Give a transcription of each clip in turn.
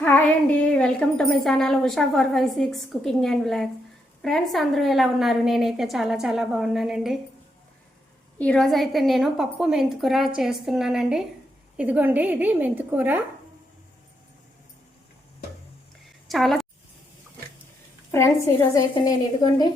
Hi అండి, welcome to my channel Usha 456 cooking and vlogs. Friends అందరూ ఎలా ఉన్నారు? నేనైతే చాలా బాగున్నానండి. ఈరోజు అయితే నేను పప్పు మెంతికూర చేస్తున్నానండి. ఇదిగోండి, ఇది మెంతికూర. చాలా ఫ్రెండ్స్, ఈరోజు అయితే నేను ఇదిగోండి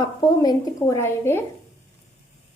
పప్పు మెంతికూర, ఇది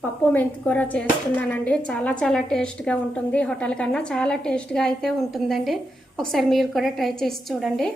పప్పు మెంతికూర చేస్తున్నానండి. చాలా టేస్ట్గా ఉంటుంది. హోటల్ కన్నా చాలా టేస్ట్గా అయితే ఉంటుందండి. ఒకసారి మీరు కూడా ట్రై చేసి చూడండి.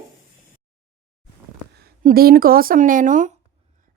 దీనికోసం నేను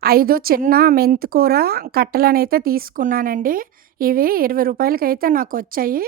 5 చిన్న మెంతికూర కట్టలను అయితే తీసుకున్నానండి. ఇవి 20 రూపాయలకి అయితే నాకు వచ్చాయి.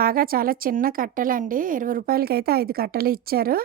బాగా చాలా చిన్న కట్టలండి. 20 రూపాయలకి అయితే 5 కట్టలు ఇచ్చారు.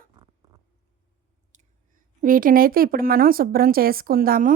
వీటినైతే ఇప్పుడు మనం శుభ్రం చేసుకుందాము.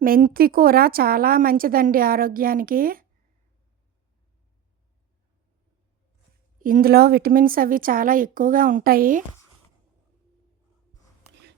మెంతికూర చాలా మంచిదండి ఆరోగ్యానికి. ఇందులో విటమిన్స్ అవి చాలా ఎక్కువగా ఉంటాయి.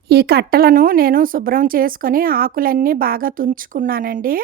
ఈ కట్టలను నేను శుభ్రం చేసుకొని ఆకులన్నీ బాగా తుంచుకున్నానండి.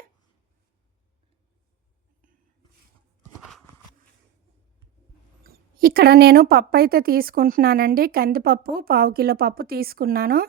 ఇక్కడ నేను పప్పు అయితే తీసుకుంటున్నానండి. కందిపప్పు 1/2 కిలో పప్పు తీసుకున్నాను,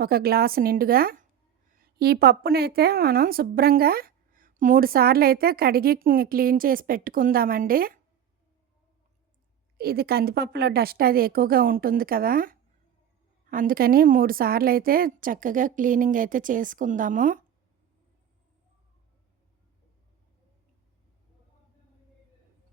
1 గ్లాసు నిండుగా. ఈ పప్పునైతే మనం శుభ్రంగా 3 సార్లు అయితే కడిగి క్లీన్ చేసి పెట్టుకుందామండి. ఇది కందిపప్పులో డస్ట్ అది ఎక్కువగా ఉంటుంది కదా, అందుకని 3 సార్లు అయితే చక్కగా క్లీనింగ్ అయితే చేసుకుందాము.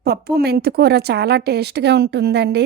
పప్పు మెంతికూర చాలా టేస్ట్గా ఉంటుందండి.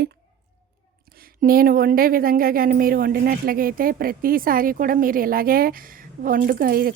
నేను వండే విధంగా కానీ మీరు వండినట్లయితే ప్రతిసారి కూడా మీరు ఇలాగే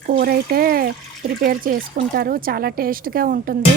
కూర అయితే ప్రిపేర్ చేసుకుంటారు. చాలా టేస్ట్గా ఉంటుంది.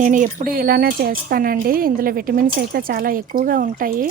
నేను ఎప్పుడు ఇలానే చేస్తానండి. ఇందులో విటమిన్స్ అయితే చాలా ఎక్కువగా ఉంటాయి.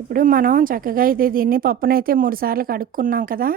ఇప్పుడు మనం చక్కగా దీన్ని పప్పునైతే 3 సార్లు కడుక్కున్నాం కదా,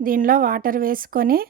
దీనిలో వాటర్ వేసుకొని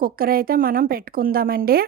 కుక్కర్ అయితే మనం పెట్టుకుందామండి.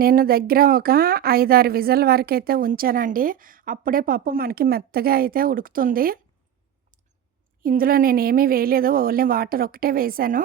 నేను దగ్గర ఒక 5-6 విజిల్ వరకు అయితే ఉంచానండి. అప్పుడే పప్పు మనకి మెత్తగా అయితే ఉడుకుతుంది. ఇందులో నేను ఏమీ వేయలేదు, ఓన్లీ వాటర్ ఒకటే వేసాను.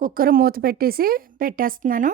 కుక్కర్ మూత పెట్టేస్తున్నాను.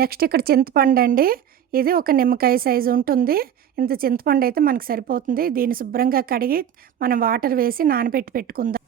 నెక్స్ట్ ఇక్కడ చింతపండు అండి. ఇది ఒక నిమ్మకాయ సైజు ఉంటుంది. ఇంత చింతపండు అయితే మనకు సరిపోతుంది. దీన్ని శుభ్రంగా కడిగి మనం వాటర్ వేసి నానబెట్టి పెట్టుకుందాం.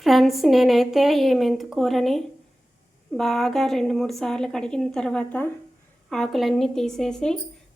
ఫ్రెండ్స్, నేనైతే ఈ మెంతికూరని బాగా 2-3 సార్లు కడిగిన తర్వాత ఆకులన్నీ తీసేసి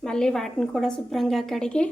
మళ్ళీ వాటిని కూడా శుభ్రంగా కడిగి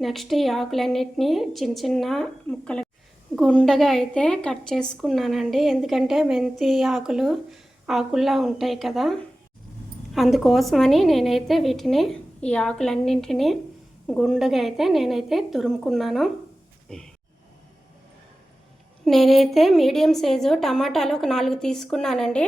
నెక్స్ట్ ఈ ఆకులన్నిటినీ చిన్న ముక్కలు గుండగా అయితే కట్ చేసుకున్నానండి. ఎందుకంటే మెంతి ఆకుల్లా ఉంటాయి కదా, అందుకోసమని నేనైతే ఈ ఆకులన్నింటినీ గుండగా అయితే నేనైతే తురుముకున్నాను. నేనైతే మీడియం సైజు టమాటాలు ఒక 4 తీసుకున్నానండి.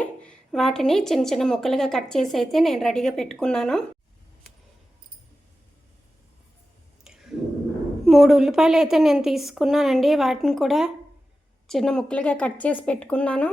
వాటిని చిన్న ముక్కలుగా కట్ చేసి అయితే నేను రెడీగా పెట్టుకున్నాను. 3 ఉల్లిపాయలు అయితే నేను తీసుకున్నానండి. వాటిని కూడా చిన్న ముక్కలుగా కట్ చేసి పెట్టుకున్నాను.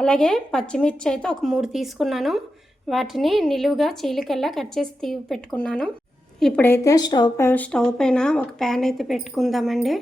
అలాగే పచ్చిమిర్చి అయితే ఒక 3 తీసుకున్నాను. వాటిని నిలువుగా చీలికల్లా కట్ చేసి పెట్టుకున్నాను. ఇప్పుడైతే స్టవ్ పైన ఒక ప్యాన్ అయితే పెట్టుకుందామండి.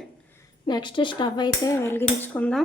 నెక్స్ట్ స్టవ్ అయితే వెలిగించుకుందాం.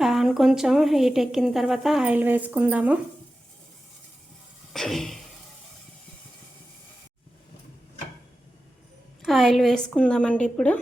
ప్యాన్ కొంచెం హీట్ ఎక్కిన తర్వాత ఆయిల్ వేసుకుందాము. ఆయిల్ వేసుకుందామండి. ఇప్పుడు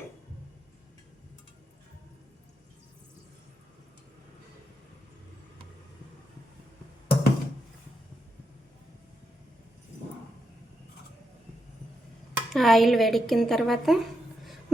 ఆయిల్ వేడెక్కిన తర్వాత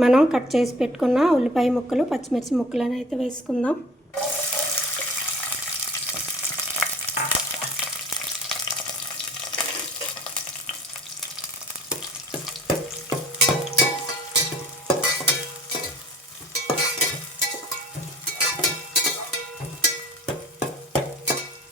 మనం కట్ చేసి పెట్టుకున్న ఉల్లిపాయ ముక్కలు, పచ్చిమిర్చి ముక్కలను అయితే వేసుకుందాం.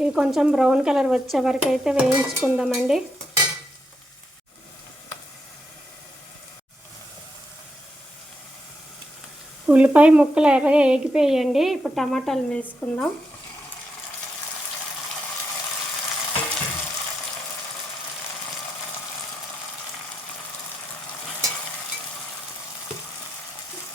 ఇవి కొంచెం బ్రౌన్ కలర్ వచ్చే వరకు అయితే వేయించుకుందామండి. ఉల్లిపాయ ముక్కలు ఎర్రగా ఏగిపోయాయండి. ఇప్పుడు టమాటాలు వేసుకుందాం.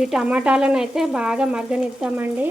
ఈ టమాటాలను అయితే బాగా మగ్గనిద్దామండి.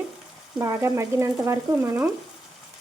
బాగా మగ్గినంత వరకు మనం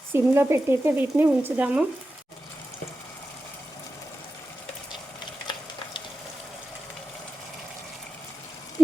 సిమ్లో పెట్టి అయితే వీటిని ఉంచుదాము.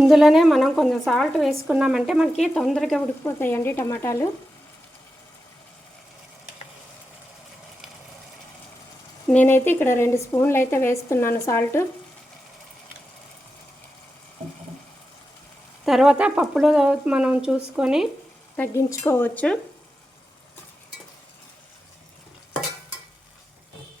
ఇందులోనే మనం కొంచెం సాల్ట్ వేసుకున్నామంటే మనకి తొందరగా ఉడికిపోతాయండి టమాటాలు. నేనైతే ఇక్కడ 2 స్పూన్లు అయితే వేస్తున్నాను సాల్ట్. తర్వాత పప్పులో మనం చూసుకొని తగ్గించుకోవచ్చు.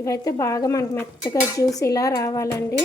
ఇవైతే బాగా మనకు మెత్తగా జ్యూస్ ఇలా రావాలండి.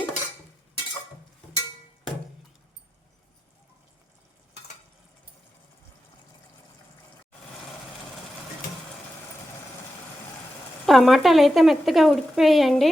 టమాటాలు అయితే మెత్తగా ఉడికిపోయాయండి.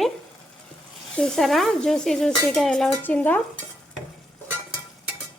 చూసారా జ్యూసీగా ఎలా వచ్చిందో.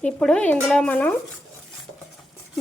ఇప్పుడు ఇందులో మనం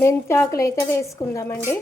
మెంతి ఆకులు అయితే వేసుకుందామండి.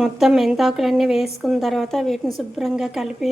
మొత్తం మెంతాకులన్నీ వేసుకున్న తర్వాత వీటిని శుభ్రంగా కలిపి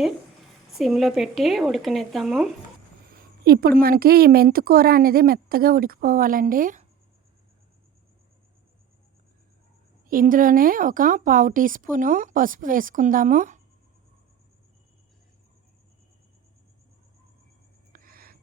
సిమ్లో పెట్టి ఉడకనిద్దాము. ఇప్పుడు మనకి ఈ మెంతికూర అనేది మెత్తగా ఉడికిపోవాలండి. ఇందులోనే ఒక 1/2 టీ స్పూను పసుపు వేసుకుందాము.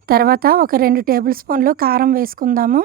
తర్వాత ఒక 2 టేబుల్ స్పూన్లు కారం వేసుకుందాము.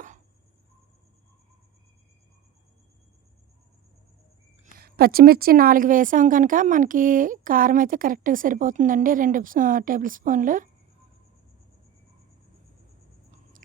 పచ్చిమిర్చి 4 వేసాం కనుక మనకి కారం అయితే కరెక్ట్గా సరిపోతుందండి. 2 టేబుల్ స్పూన్లు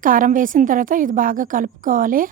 కారం వేసిన తర్వాత ఇది బాగా కలుపుకోవాలి.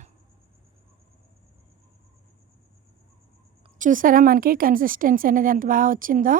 చూసారా మనకి కన్సిస్టెన్సీ అనేది ఎంత బాగా వచ్చిందో.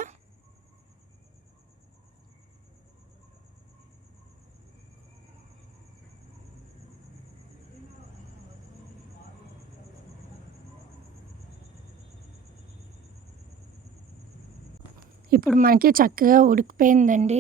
ఇప్పుడు మనకి చక్కగా ఉడికిపోయిందండి.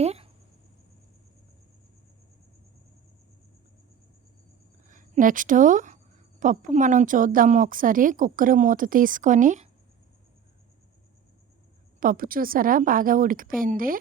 నెక్స్ట్ పప్పు మనం చూద్దాము ఒకసారి. కుక్కర్ మూత తీసుకొని పప్పు చూసారా బాగా ఉడికిపోయింది.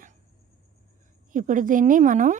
ఇప్పుడు దీన్ని మనం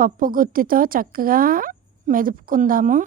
పప్పు గుత్తితో చక్కగా మెదుపుకుందాము.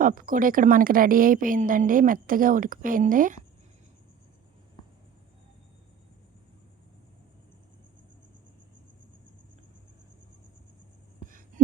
పప్పు కూడా ఇక్కడ మనకి రెడీ అయిపోయిందండి. మెత్తగా ఉడికిపోయింది.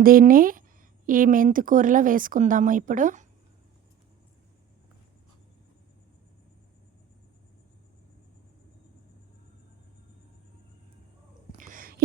దీన్ని ఈ మెంతి కూరలో వేసుకుందాము. ఇప్పుడు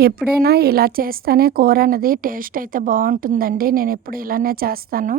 ఎప్పుడైనా ఇలా చేస్తేనే కూర అనేది టేస్ట్ అయితే బాగుంటుందండి. నేను ఎప్పుడు ఇలానే చేస్తాను.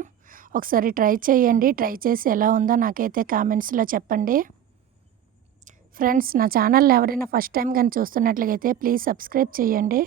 ఒకసారి ట్రై చేయండి. ట్రై చేసి ఎలా ఉందో నాకైతే కామెంట్స్లో చెప్పండి. ఫ్రెండ్స్, నా ఛానల్ని ఎవరైనా ఫస్ట్ టైం కానీ చూస్తున్నట్లయితే ప్లీజ్ సబ్స్క్రైబ్ చేయండి.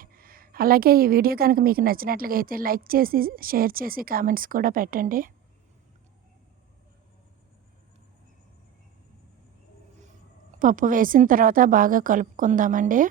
అలాగే ఈ వీడియో కనుక మీకు నచ్చినట్లయితే లైక్ చేసి షేర్ చేసి కామెంట్స్ కూడా పెట్టండి. పప్పు వేసిన తర్వాత బాగా కలుపుకుందామండి.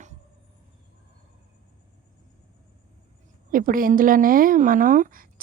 ఇప్పుడు ఇందులోనే మనం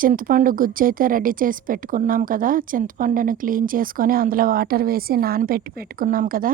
చింతపండు గుజ్జు అయితే రెడీ చేసి పెట్టుకున్నాం కదా. చింతపండుని క్లీన్ చేసుకొని అందులో వాటర్ వేసి నానబెట్టి పెట్టుకున్నాం కదా.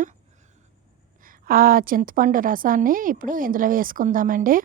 ఆ చింతపండు రసాన్ని ఇప్పుడు ఇందులో వేసుకుందామండి.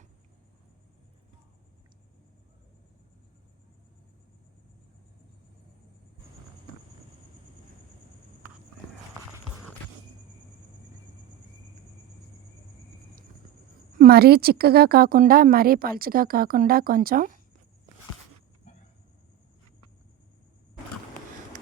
మరీ చిక్కగా కాకుండా మరీ పలుచగా కాకుండా కొంచెం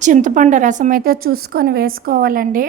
చింతపండు రసం అయితే చూసుకొని వేసుకోవాలండి.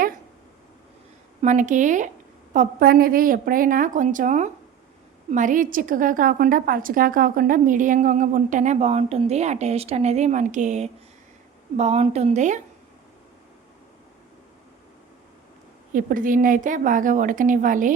మనకి పప్పు అనేది ఎప్పుడైనా కొంచెం మరీ చిక్కగా కాకుండా పలుచగా కాకుండా మీడియంగా ఉంటేనే బాగుంటుంది. ఆ టేస్ట్ అనేది మనకి బాగుంటుంది. ఇప్పుడు దీన్నైతే బాగా ఉడకనివ్వాలి.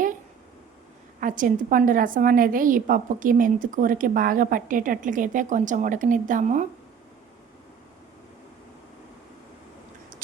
ఆ చింతపండు రసం అనేది ఈ పప్పుకి, మెంతి కూరకి బాగా పట్టేటట్లుగైతే కొంచెం ఉడకనిద్దాము.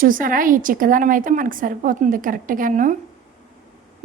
చూసారా, ఈ చిక్కదనం అయితే మనకు సరిపోతుంది కరెక్ట్గాను.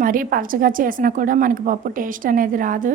మరీ పలచగా చేసినా కూడా మనకి పప్పు టేస్ట్ అనేది రాదు.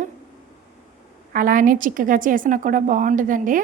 అలానే చిక్కగా చేసినా కూడా బాగుండదండి.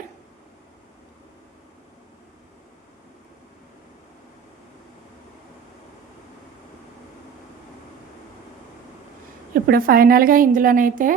ఇప్పుడు ఫైనల్గా ఇందులోనైతే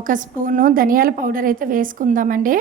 ఒక స్పూను ధనియాల పౌడర్ అయితే వేసుకుందామండి.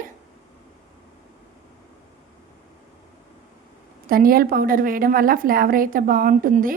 ధనియాల పౌడర్ వేయడం వల్ల ఫ్లేవర్ అయితే బాగుంటుంది.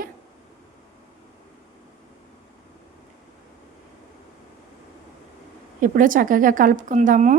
ఇప్పుడు చక్కగా కలుపుకుందాము.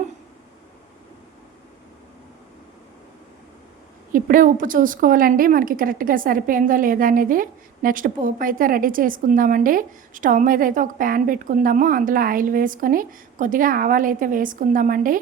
ఇప్పుడే ఉప్పు చూసుకోవాలండి, మనకి కరెక్ట్గా సరిపోయిందో లేదా అనేది. నెక్స్ట్ పోపు అయితే రెడీ చేసుకుందామండి. స్టవ్ మీద అయితే ఒక ప్యాన్ పెట్టుకుందాము. అందులో ఆయిల్ వేసుకొని కొద్దిగా ఆవాలు అయితే వేసుకుందామండి.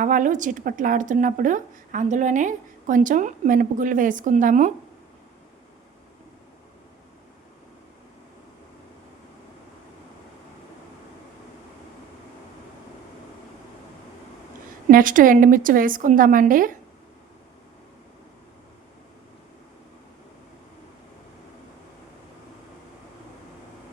ఆవాలు చిటపట్లాడుతున్నప్పుడు అందులోనే కొంచెం మినపగుళ్ళు వేసుకుందాము. నెక్స్ట్ ఎండుమిర్చి వేసుకుందామండి.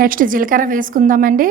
నెక్స్ట్ జీలకర్ర వేసుకుందామండి.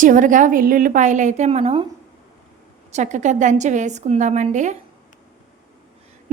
చివరిగా వెల్లుల్లిపాయలు అయితే మనం చక్కగా దంచి వేసుకుందామండి.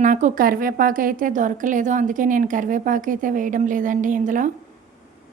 నాకు కరివేపాకు అయితే దొరకలేదు, అందుకే నేను కరివేపాకు అయితే వేయడం లేదండి. ఇందులో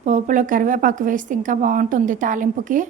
పోపులో కరివేపాకు వేస్తే ఇంకా బాగుంటుంది తాలింపుకి.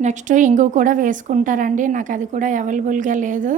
నెక్స్ట్ ఇంగువ కూడా వేసుకుంటారండి, నాకు అది కూడా అవైలబుల్గా లేదు,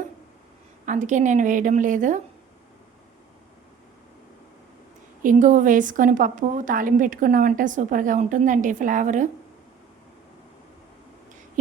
అందుకే నేను వేయడం లేదు. ఇంగువ వేసుకొని పప్పు తాలింపు పెట్టుకున్నామంటే సూపర్గా ఉంటుందండి ఫ్లేవరు.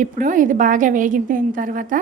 ఇప్పుడు ఇది బాగా వేగిన తర్వాత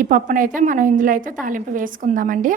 ఈ పప్పునైతే మనం ఇందులో అయితే తాలింపు వేసుకుందామండి.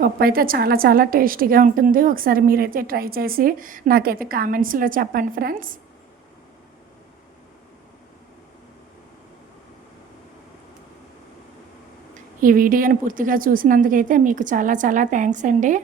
పప్పు అయితే చాలా చాలా టేస్టీగా ఉంటుంది. ఒకసారి మీరైతే ట్రై చేసి నాకైతే కామెంట్స్లో చెప్పండి ఫ్రెండ్స్. ఈ వీడియోని పూర్తిగా చూసినందుకైతే మీకు చాలా చాలా థ్యాంక్స్ అండి.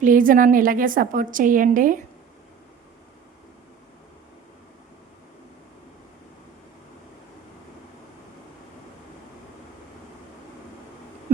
ప్లీజ్ నన్ను ఇలాగే సపోర్ట్ చేయండి.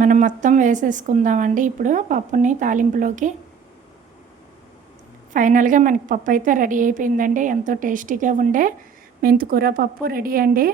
మనం మొత్తం వేసేసుకుందామండి ఇప్పుడు పప్పుని తాలింపులోకి. ఫైనల్గా మనకి పప్పు అయితే రెడీ అయిపోయిందండి. ఎంతో టేస్టీగా ఉండే మెంతికూర పప్పు రెడీ అండి.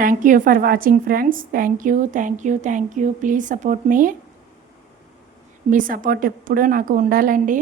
Thank you for watching friends. Thank you. Please support me. Me support ఎప్పుడూ నాకు ఉండాలండి.